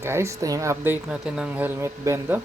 Guys, ito yung update natin ng helmet bendo.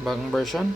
Bagong version.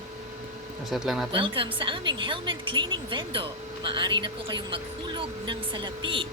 Reset lang natin. Welcome sa aming helmet cleaning vendo. Maari na po kayong maghulog ng salapi.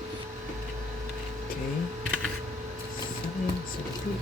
Okay. Salapi.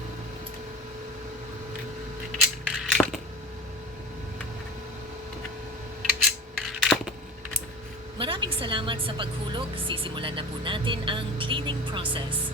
Maraming salamat sa paghulog. Sisimulan na po natin ang cleaning process.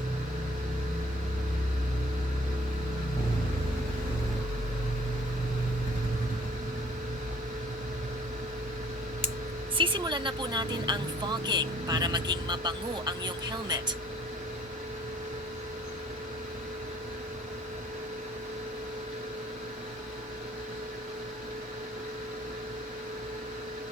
Sisimulan na po natin ang fogging para maging mabango ang iyong helmet.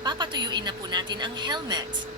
Papatuyuin na po natin ang helmet.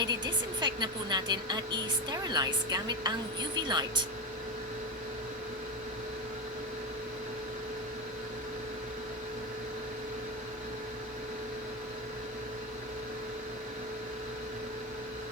I-disinfect na po natin at i-sterilize gamit ang UV light.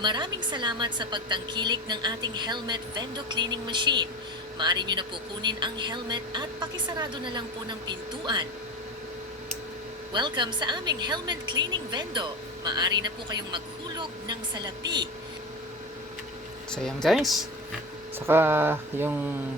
Maraming salamat sa pagtangkilik ng ating helmet vendo cleaning machine. Maaari nyo na po kunin ang helmet at pakisarado na lang po ng pintuan. Welcome sa aming helmet cleaning vendo. Maaari na po kayong maghulog ng salapi. So yan guys. Saka yung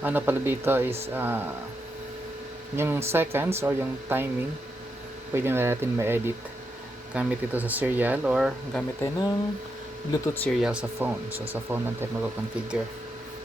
ano pala dito is yung seconds or yung timing. Pwede na natin ma-edit. Gamit ito sa serial or gamit tayo ng Bluetooth serial sa phone. So sa phone natin mag-configure.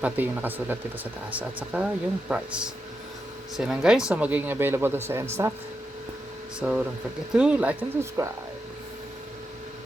Pati yung nakasulat dito sa taas. At saka yung price. So yan lang guys. So magiging available to sa NSTOck. So don't forget to like and subscribe.